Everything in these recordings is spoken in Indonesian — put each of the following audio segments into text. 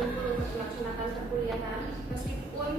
berkumpul untuk melaksanakan perkuliahan, meskipun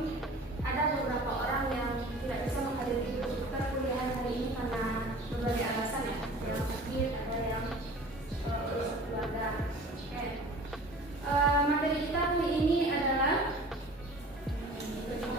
ada beberapa orang yang tidak bisa menghadiri perkuliahan hari ini karena berbagai alasan ya, ada yang sakit, ada yang urus keluarga. Oke. Materi kita kali ini adalah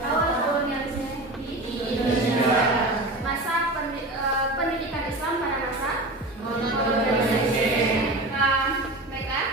awal kolonialisme di Indonesia, masa pendidikan Islam pada masa kolonialisme. Baiklah,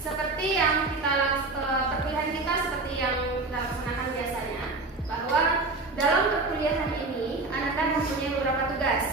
seperti yang kita perkuliahan kita seperti yang kita laksanakan biasanya, bahwa dalam perkuliahan ini Ananda mempunyai beberapa tugas.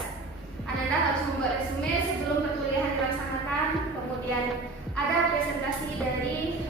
Ananda harus membuat resume sebelum perkuliahan dilaksanakan, kemudian ada presentasi dari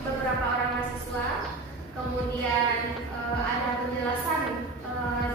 beberapa orang mahasiswa, kemudian ada penjelasan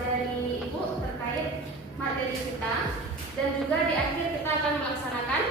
dari Ibu terkait materi kita, dan juga di akhir kita akan melaksanakan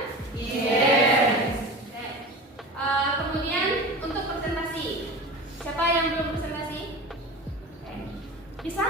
kemudian untuk presentasi. Siapa yang belum presentasi? Bisa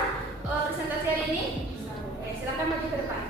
presentasi hari ini? Silakan maju ke depan.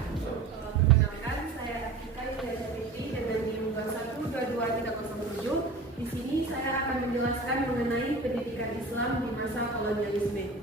Perkenalkan, saya Atika Yulianti dengan NIM 1222307. Di sini saya akan menjelaskan mengenai pendidikan Islam di masa kolonialisme.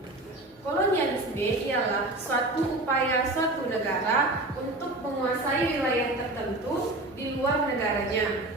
Kolonialisme ialah suatu upaya suatu negara untuk menguasai wilayah tertentu di luar negaranya.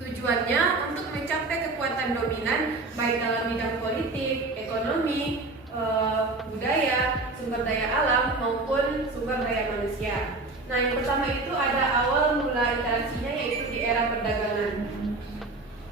Tujuannya untuk mencapai kekuatan dominan baik dalam bidang politik, ekonomi, budaya, sumber daya alam maupun sumber daya manusia. Nah, yang pertama itu ada awal mula interaksinya yaitu di era perdagangan.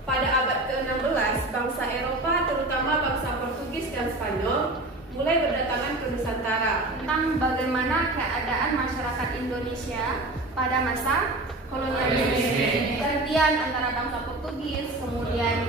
Pada abad ke-16, bangsa Eropa terutama bangsa Portugis dan Spanyol mulai berdatangan ke Nusantara. Tentang bagaimana keadaan masyarakat Indonesia pada masa kolonialisme, gantian antara bangsa Portugis, kemudian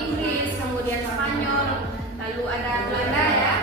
Inggris, kemudian Spanyol, lalu ada Belanda ya,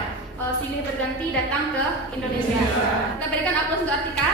silih berganti datang ke Indonesia. Kita berikan aplaus untuk Artika.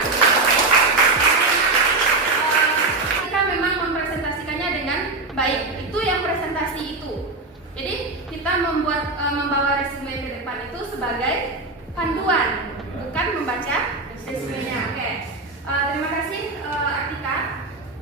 Kita memang mempresentasikannya dengan baik. Itu yang presentasi itu. Jadi kita membawa resume ke depan itu sebagai panduan, bukan membaca resumenya. Oke. Terima kasih Artika.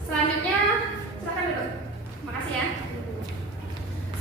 Selanjutnya silakan duduk. Makasih ya.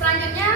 Selanjutnya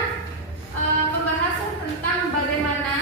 pembahasan tentang bagaimana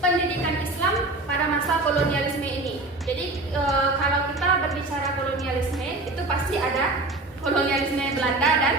pendidikan Islam pada masa kolonialisme ini. Jadi kalau kita berbicara kolonialisme itu pasti ada kolonialisme Belanda dan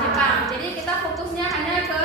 Jepang. Jadi kita fokusnya hanya ke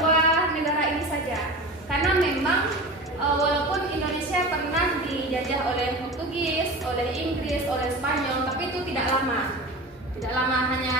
dua negara ini saja. Karena memang walaupun Indonesia pernah dijajah oleh Portugis, oleh Inggris, oleh Spanyol, tapi itu tidak lama. Tidak lama, hanya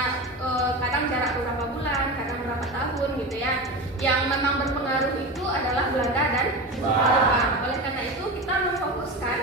kadang jarak beberapa bulan, kadang beberapa tahun gitu ya. Yang memang berpengaruh itu adalah Belanda dan Jepang. Oleh karena itu kita memfokuskan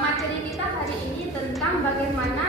materi kita hari ini tentang bagaimana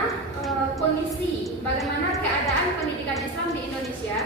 kondisi, bagaimana keadaan pendidikan Islam di Indonesia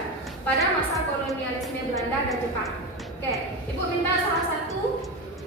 pada masa kolonialisme Belanda dan Jepang. Oke, Ibu minta salah satu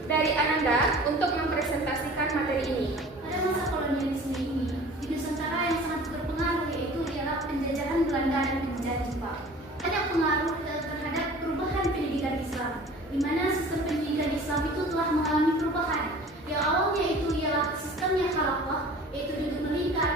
dari Ananda untuk mempresentasikan materi ini. Pada masa kolonialisme ini, di Nusantara yang sangat berpengaruh yaitu ialah penjajahan Belanda dan penjajahan Jepang. Banyak pengaruh terhadap perubahan pendidikan Islam, di mana sistem pendidikan Islam itu telah mengalami perubahan. Yang awalnya itu ialah sistemnya khalafah, yaitu duduk melingkar,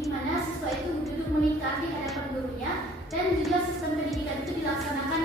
di mana siswa itu duduk melingkar di hadapan gurunya, dan juga sistem pendidikan itu dilaksanakan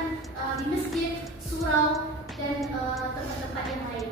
di masjid, surau, dan tempat-tempat yang lain.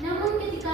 Namun ketika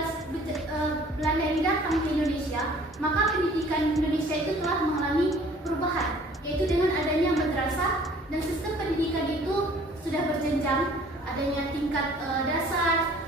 Belanda ini datang ke Indonesia, maka pendidikan Indonesia itu telah mengalami perubahan, yaitu dengan adanya madrasah dan sistem pendidikan itu sudah berjenjang, adanya tingkat dasar,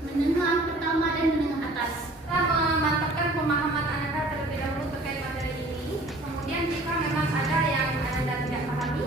menengah pertama dan menengah atas. Kita memantapkan pemahaman Anda terlebih dahulu terkait materi ini. Kemudian jika memang ada yang Anda tidak pahami,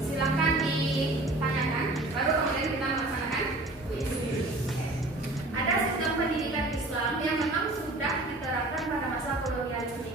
silakan ditanyakan. Baru kemudian kita melaksanakan kuis. Ada sistem pendidikan Islam yang memang sudah diterapkan pada masa kolonialisme.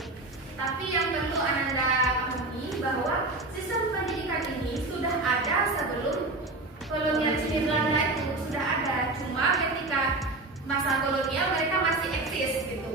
Tapi yang perlu Anda pahami bahwa sistem pendidikan ini sudah ada sebelum kolonialisme Belanda itu sudah ada. Cuma ketika masa kolonial mereka masih eksis gitu.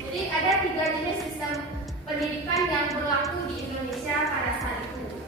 Jadi ada 3 jenis sistem pendidikan yang berlaku di Indonesia pada saat itu.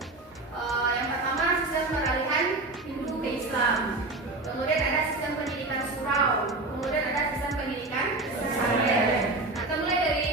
Yang pertama sistem peralihan Hindu ke Islam. Kemudian ada sistem pendidikan surau. Kemudian ada sistem pendidikan pesantren. Nah, kita mulai dari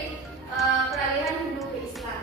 peralihan Hindu ke Islam.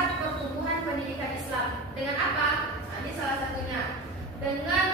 menghambat pertumbuhan pendidikan Islam. Dengan apa? Nah, ini salah satunya. Dengan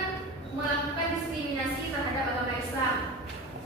melakukan diskriminasi terhadap agama Islam.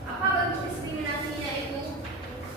Apa bentuk diskriminasinya itu?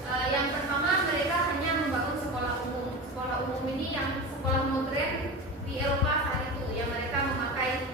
Yang pertama, mereka hanya membangun sekolah umum. Sekolah umum ini yang sekolah modern di Eropa saat itu, yang mereka memakai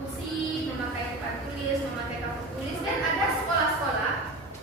kursi, memakai papan tulis, memakai kartu tulis, dan ada sekolah-sekolah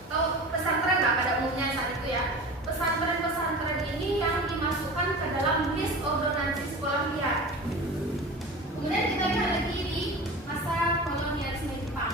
atau pesantren lah pada umumnya saat itu ya. Pesantren-pesantren ini yang dimasukkan ke dalam list ordonansi sekolah liar. Kemudian kita lihat lagi di masa kolonialisme Jepang.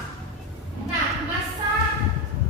Nah, masa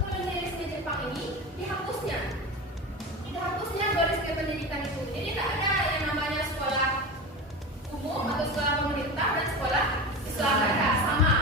kolonialisme Jepang ini dihapusnya garis kependidikan itu. Jadi tidak ada yang namanya sekolah umum atau sekolah pemerintah dan sekolah Islam, ada sama.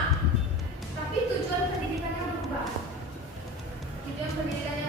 Tapi tujuan pendidikannya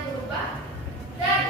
berubah dan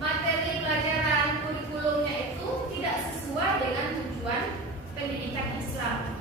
materi pelajaran kurikulumnya itu tidak sesuai dengan tujuan pendidikan Islam.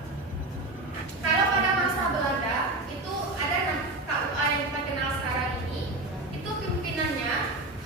Kalau pada masa Belanda itu ada KUA yang kita kenal sekarang ini, itu pimpinannya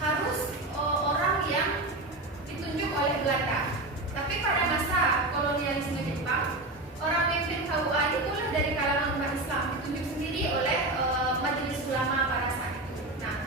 harus orang yang ditunjuk oleh Belanda. Tapi pada masa kolonialisme Jepang, orang pemimpin KUA itu boleh dari kalangan umat Islam, ditunjuk sendiri oleh majelis ulama pada saat itu. Nah,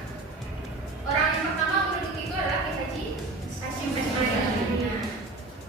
orang yang pertama menduduki itu adalah Ki Haji Hashim Ash'ari.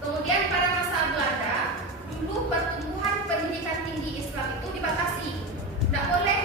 Kemudian pada masa Belanda, dulu pertumbuhan pendidikan tinggi Islam itu dibatasi. Tidak boleh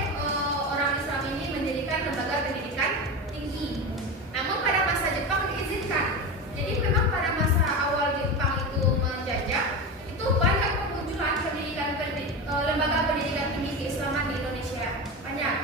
orang Islam ini mendirikan lembaga pendidikan tinggi. Namun pada masa Jepang diizinkan. Jadi memang pada masa awal Jepang itu menjajah, itu banyak kemunculan lembaga pendidikan tinggi keislaman di Indonesia. Banyak.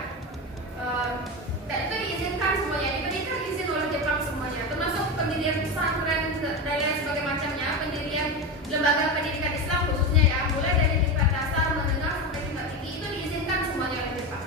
Dan itu diizinkan semuanya, diberikan izin oleh Jepang semuanya, termasuk pendirian pesantren dan lain sebagainya macamnya, pendirian lembaga pendidikan Islam khususnya ya, mulai dari tingkat dasar, menengah sampai tingkat tinggi itu diizinkan semuanya oleh Jepang.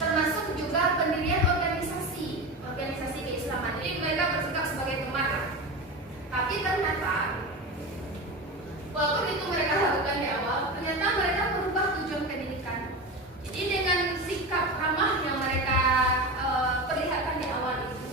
Termasuk juga pendirian organisasi keislaman. Jadi mereka bersikap sebagai teman lah. Tapi ternyata walaupun itu mereka lakukan di awal, ternyata mereka merubah tujuan pendidikan. Jadi dengan sikap ramah yang mereka perlihatkan di awal itu,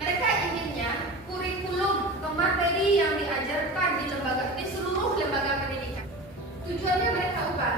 mereka inginnya kurikulum atau materi yang diajarkan di seluruh lembaga pendidikan, tujuannya mereka ubah.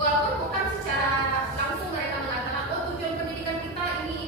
Walaupun bukan secara langsung mereka mengatakan, oh tujuan pendidikan kita ini,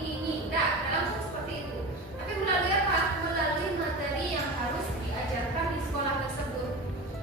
tidak langsung seperti itu. Tapi melalui apa? Melalui materi yang harus diajarkan di sekolah tersebut.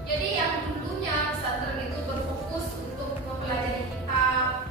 Jadi yang dulunya pesantren itu berfokus untuk mempelajari kitab,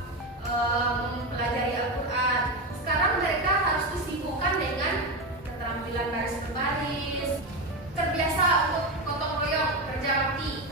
mempelajari Al-Quran. Sekarang mereka harus disibukkan dengan keterampilan baris berbaris, terbiasa untuk gotong royong, kerja bakti.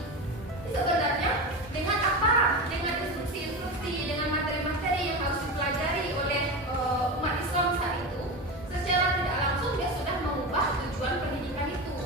Ini sebenarnya dengan apa? Dengan instruksi-instruksi, dengan materi-materi yang harus dipelajari oleh umat Islam saat itu, secara tidak langsung dia sudah mengubah tujuan pendidikan itu.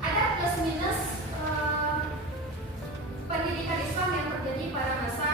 Ada plus minus pendidikan Islam yang terjadi pada masa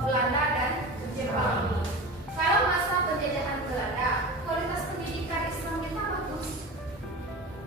Belanda dan Jepang. Kalau masa penjajahan Belanda, kualitas pendidikan Islam kita bagus,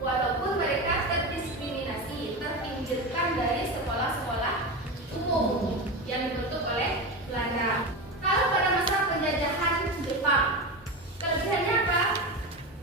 walaupun mereka terdiskriminasi, terpinggirkan dari sekolah-sekolah umum yang dibentuk oleh Belanda. Kalau pada masa penjajahan Jepang, kelebihannya apa?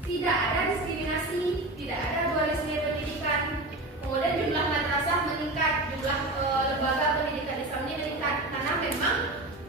Tidak ada diskriminasi, tidak ada dualisme pendidikan. Kemudian jumlah madrasah meningkat, jumlah lembaga pendidikan Islam ini meningkat karena memang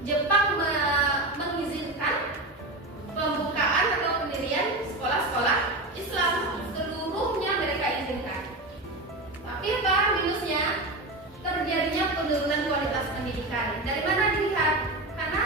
Jepang mengizinkan pembukaan atau pendirian sekolah-sekolah Islam, seluruhnya mereka izinkan. Tapi apa minusnya? Terjadinya penurunan kualitas pendidikan. Dari mana dilihat? Karena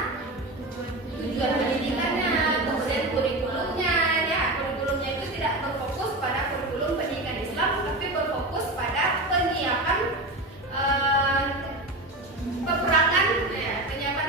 tujuan pendidikannya, kemudian kurikulumnya, ya kurikulumnya itu tidak berfokus pada kurikulum pendidikan Islam, tapi berfokus pada penyiapan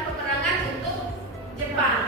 peperangan untuk Jepang.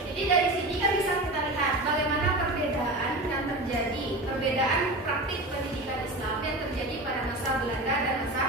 Jadi dari sini kan bisa kita lihat bagaimana perbedaan yang terjadi, perbedaan praktik pendidikan Islam yang terjadi pada masa Belanda dan masa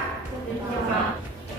Jepang.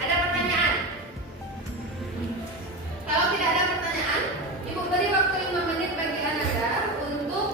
Ada pertanyaan? Kalau tidak ada pertanyaan, Ibu beri waktu 5 menit bagi Anda untuk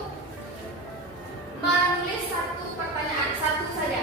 menulis satu pertanyaan, satu saja.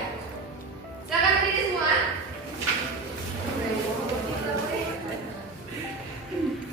Silakan berdiri semua.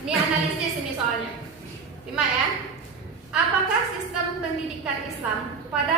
Ini analisis ini soalnya. 5 ya. Apakah sistem pendidikan Islam pada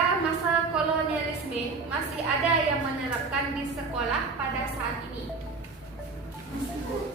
masih ada yang menerapkan di sekolah pada saat ini?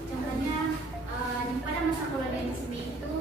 Contohnya pada masa kolonialisme itu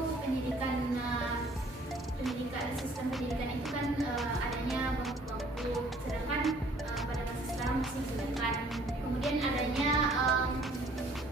sistem pendidikan itu kan adanya bangku-bangku, sedangkan pada masa sekarang masih sedangkan. Kemudian adanya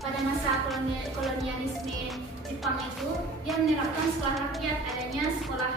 pada masa kolonialisme Jepang itu dia menerapkan sekolah rakyat, adanya sekolah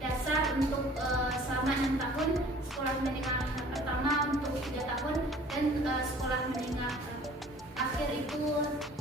dasar untuk selama 6 tahun, sekolah menengah pertama untuk 3 tahun, dan sekolah menengah akhir itu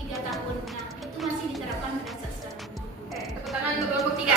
3 tahun. Nah, itu masih diterapkan pada saat sekarang. Oke, tepuk tangan untuk kelompok 3.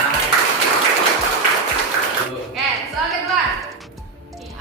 Oke, soal kedua.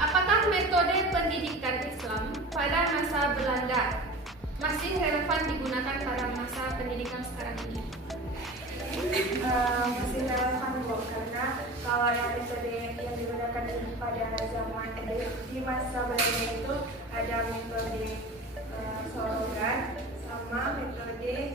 Apakah metode pendidikan Islam pada masa Belanda masih relevan digunakan pada masa pendidikan sekarang ini? Masih relevan kok, karena kalau yang metode yang digunakan pada zaman di masa Belanda itu ada metode sorogan sama metode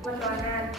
potoanan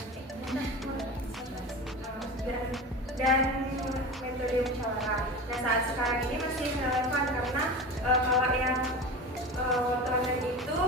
dan metode musyawarah. Nah, saat sekarang ini masih relevan karena kalau yang potoanan itu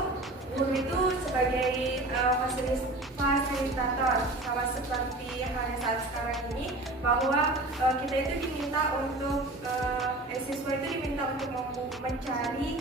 guru itu sebagai fasilitator, sama seperti halnya saat sekarang ini, bahwa kita itu diminta untuk siswa itu diminta untuk mencari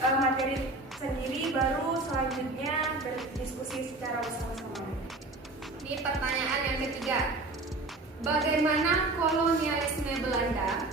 materi sendiri, baru selanjutnya berdiskusi secara bersama-sama. Ini pertanyaan yang ketiga. Bagaimana kolonialisme Belanda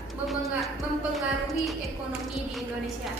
mempengaruhi ekonomi di Indonesia?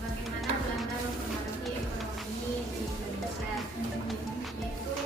Bagaimana Belanda mempengaruhi ekonomi di Indonesia? Yaitu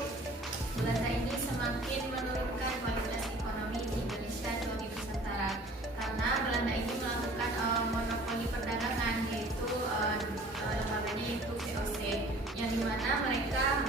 Belanda ini semakin menurunkan kualitas ekonomi di Indonesia atau di Nusantara, karena Belanda ini melakukan monopoli perdagangan, yaitu lembaganya yaitu VOC, yang dimana mereka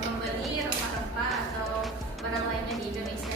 membeli rempah-rempah atau barang lainnya di Indonesia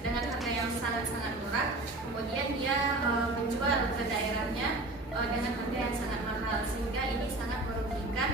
dengan harga yang sangat-sangat murah, kemudian dia menjual ke daerahnya dengan harga yang sangat mahal, sehingga ini sangat merugikan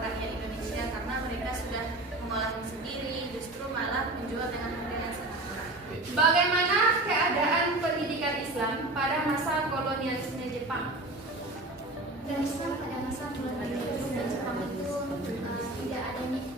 rakyat Indonesia karena mereka sudah mengolahnya sendiri, justru malah menjual dengan harga yang sangat murah. Bagaimana keadaan pendidikan Islam pada masa kolonialisme Jepang? Dan Islam pada masa kolonialisme Jepang itu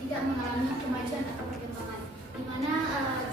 tidak mengalami kemajuan atau perkembangan, di mana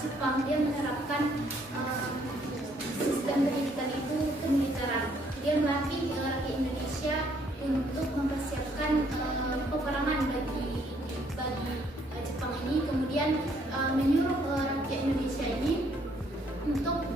Jepang dia menerapkan sistem pendidikan itu kemiliteran. Dia melatih rakyat Indonesia untuk mempersiapkan peperangan bagi Jepang ini, kemudian menyuruh rakyat Indonesia ini untuk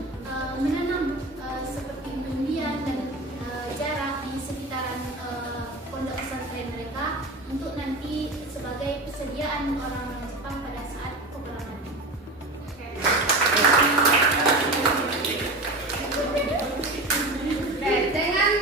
menanam seperti umbi-umbian dan jarak di sekitaran pondok pesantren mereka untuk nanti sebagai persediaan orang-orang Jepang pada saat peperangan. Dan dengan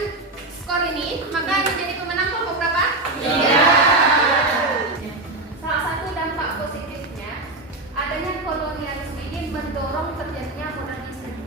skor ini, maka menjadi pemenang kelompok berapa? 3. Salah satu dampak positifnya, adanya kolonialisme ini mendorong terjadinya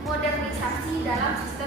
modernisasi dalam sistem